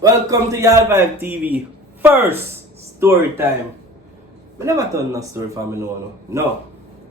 Welcome to Y'all Vibe TV. First story time. I never told no story for me no.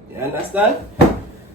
You understand?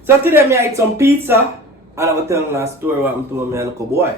So today I eat some pizza and I was telling a story what happened to me a little boy.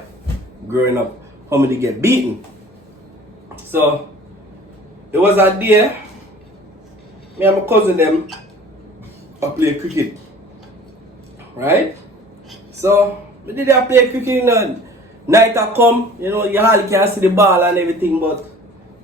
Growing up, how me get beaten. So it was a day me and my cousin them I play cricket. Right? So we did play cricket night I come, you hardly can see the ball and everything, but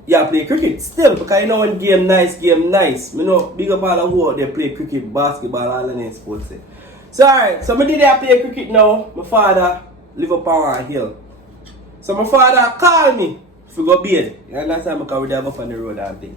you play cricket still because you know when game nice. You know, big up all the who they play cricket, basketball, all the name sports. So alright, so I did play cricket now. My father live up on a hill. So my father called me to go bathe. You understand? Because we have up on the road and thing.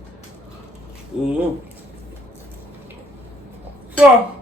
So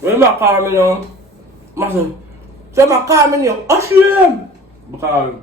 when my call me now, so I call me name Oshiem because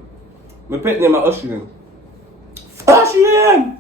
my pet name is Oshiem. Oshiem!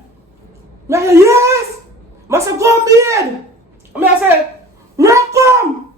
I say yes! I say go bed! I say, no come!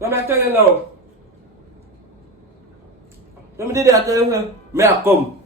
So I tell you now. So I did that, I tell you, I come.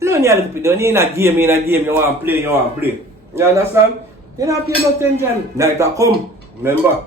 You don't need to play, in a game, you want to play. You understand? You don't pay no attention. Night I come, remember?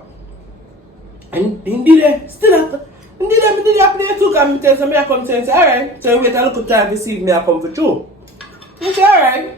And indeed, still indeed, I play too, because I tell some I come say, alright, so wait a little time to see if I come for true. I say, alright,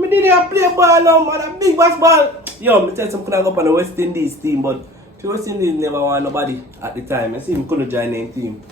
I did play ball now, man, a big basketball. Yo, I tell some could go up on the West Indies team, but the West Indies never want nobody at the time. I see him couldn't join any team.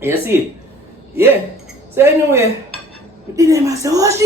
You see? Yeah. So anyway, I say, oh, she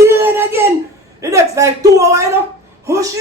again. The next like 2 hours, you know? Oh, she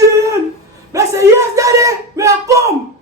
I say, yes, daddy, may I come?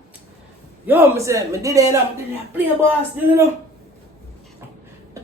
Yo, I say, I did play ball still, you know.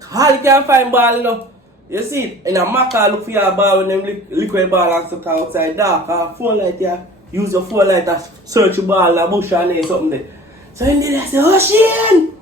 Hardly can't find ball, you know. You see, in a Maca, look for your ball when them liquid ball and stuff outside dark. Phone light here, use your phone light to search your ball in a bush and something there. So indeed, I say, oh, Shane!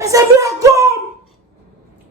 I say, may I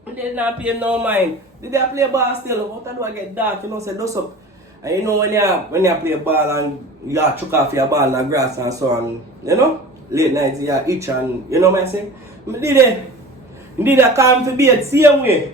come? I did not pay no mind. Did I play ball still? What do I get dark? You know, say, do something. And you know, when you play ball and you chuck off your ball in the grass and so on, you know? Late nights, you itch and, you know what I'm saying? I did it. Indeed, I come for bed, same way.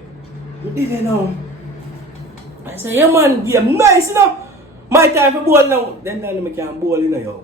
I did it now. I say, yeah man, game nice, you know? My time for ball now. Then I can bowl, you know, yo.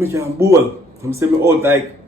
I can bowl. I'm saying me out like,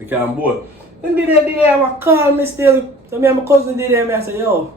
I can bowl. Then did I call me still. So me and my cousin did it, I say, yo.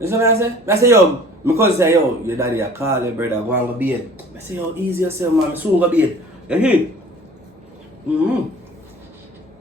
You see what I say? I say, yo, my cousin say, yo, your daddy a call your brother, go and go bed. I say, yo, easy yourself, man, I soon go bed. You hear?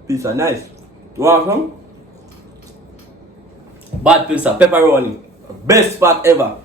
Pizza nice. You want some? Bad pizza, pepperoni. Best spot ever.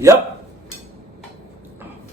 Yep.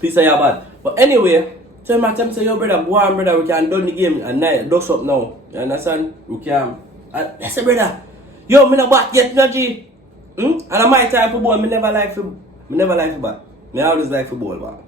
Pizza ya bad. But anyway, tell my time say, yo brother, go on brother, we can done the game at night. Do something now. You understand? We can. I say brother, yo, me no bat yet, no G. And I my time for ball, me never like for bat. Me always like for ball, man.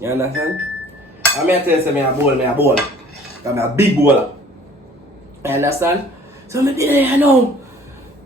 You understand? I may tell you say me a ball. I'm a big bowler. You understand? So me did it, you know.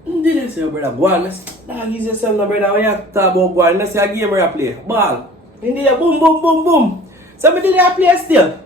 Did I say, brother, go on. Nah, use yourself, no brother. When you talk about go on, you say a game where I play. Ball. Indeed, boom. So me did I play still.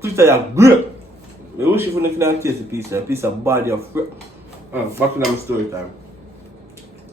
Pizza is great. I wish you couldn't taste the pizza. Pizza body of great. Back to my story time.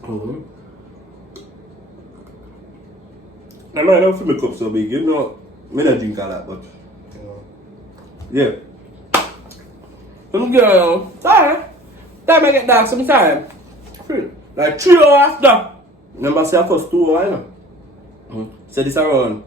I might not feel my cup so big, you know. I don't drink a lot, but yeah. I'm going time I get dark sometime. Like 3 hours after. Remember say I first 2 hours, you know. So this around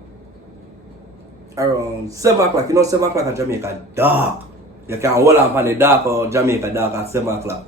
7 o'clock. You know 7 o'clock in Jamaica dark. You can hold on the dark or Jamaica dark at 7 o'clock.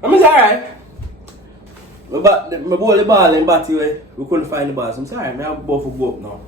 I mean, alright. My bowl the ball in batty way. We couldn't find the ball. So I'm sorry, I have both go up now.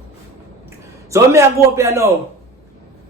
So when I go up here now,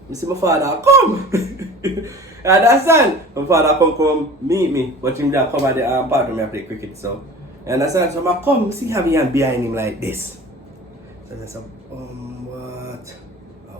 I see my father come. You understand? My father come meet me, but him there come at the part of me I play cricket. So you understand? So I come see how me behind him like this. So I said, what?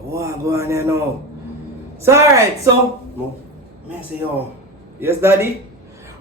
What go on here now? So alright, so I say, yo, yes daddy?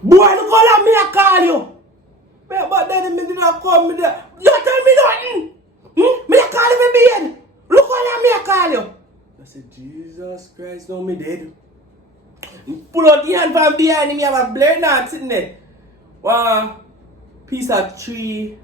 Boy, look how me I call you. But then me did not come. You tell me nothing. Me call him in bed. Look how me said, Jesus Christ, no me dead. Pull out the hand from behind him, you have a blade knot sitting there. One piece of tree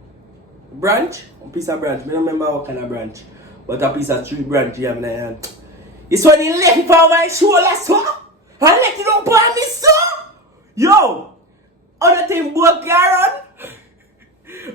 branch, I don't remember what kind of branch, but a piece of tree branch you have in your hand. It's when he left it for my shoulder, so, and let it up on me, so. Yo, other thing both Garon,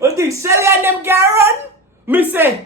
other thing Shelly and them Garon, me say,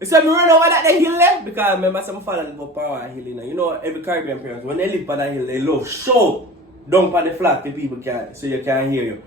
me run over that hill there, because I remember some father live up on a hill, you know, every Caribbean parents, when they live on that hill, they love shout down on the flat, the people can, so you can't hear you.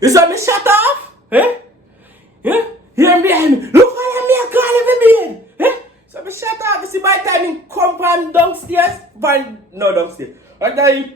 You saw me shut off, eh? Yeah? Hear me behind me, look how me a call every man, eh? So me shut off, you see by the time he come from downstairs, downstairs, and then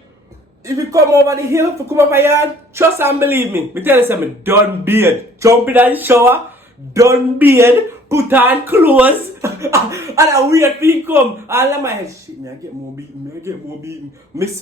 if you come over the hill, if you come up my yard, trust and believe me. Me tell you something, done beard. Jump in the shower, done beard, put on clothes, and I wait for him come. All of my head, shit, me I get more beaten,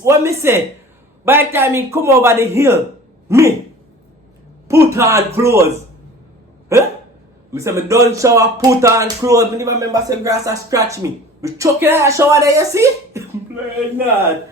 What me say? By the time he come over the hill, me, put on clothes. Huh? Me say me done shower, put on clothes. Me never remember say grass a scratch me. Me chuck in that shower there, you see? Play not.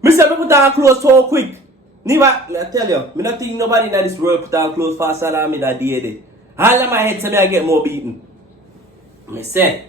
Me say me put on clothes so quick. Never, I tell you, me not think nobody in this world put on clothes faster than me that day. All of my head say me I get more beaten. Me say.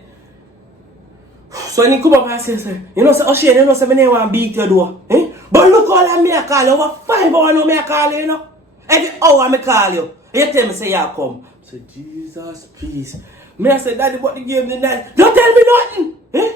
So when he come up and say, you know, say, oh shit, you know, say me never want to beat you though. Eh? But look all of me I call you, over 5 hours now me I call you, you know. Every hour me call you. And you tell me say you come. I say, Jesus, please. Me I say, Daddy, what the game tonight? Don't tell me nothing. Eh?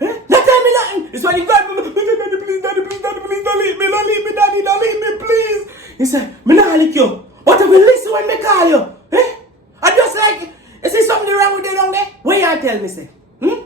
Don't tell me nothing. It's when you got me. Daddy, please, don't leave me, Daddy, don't leave me, please. He said, me not like you. But if you listen when me call you, eh? I just like, you see something wrong with you down there? What you tell me, say? I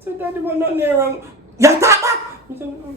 said, Daddy, but nothing wrong. You talk back? He said, no.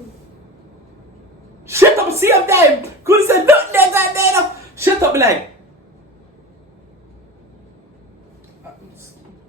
Shut up, same time. Could have said nothing there. Shut up, like.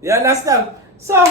You understand? So,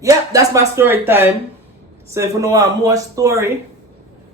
yeah, that's my story time. So if you know want more story,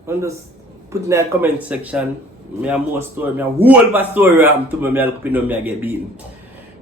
just put in the comment section. Me have more story. Me have whole of story happen to me. Me look up and me I get beaten.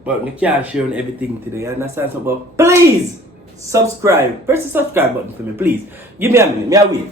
But me can't share everything today. You understand? So, but please subscribe. Press the subscribe button for me, please. Give me a minute. Me a wait.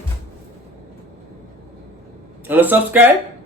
You wanna subscribe?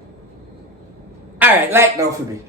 Alright, like now for me.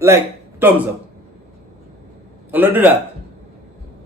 Like, thumbs up. Wanna do that?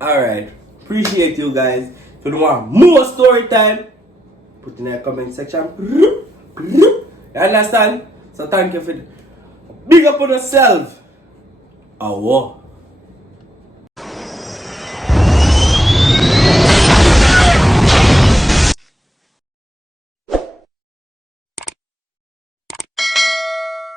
Alright. Appreciate you guys. If you want more story time, put in the comment section. You understand? So thank you for big up on yourself. Awo.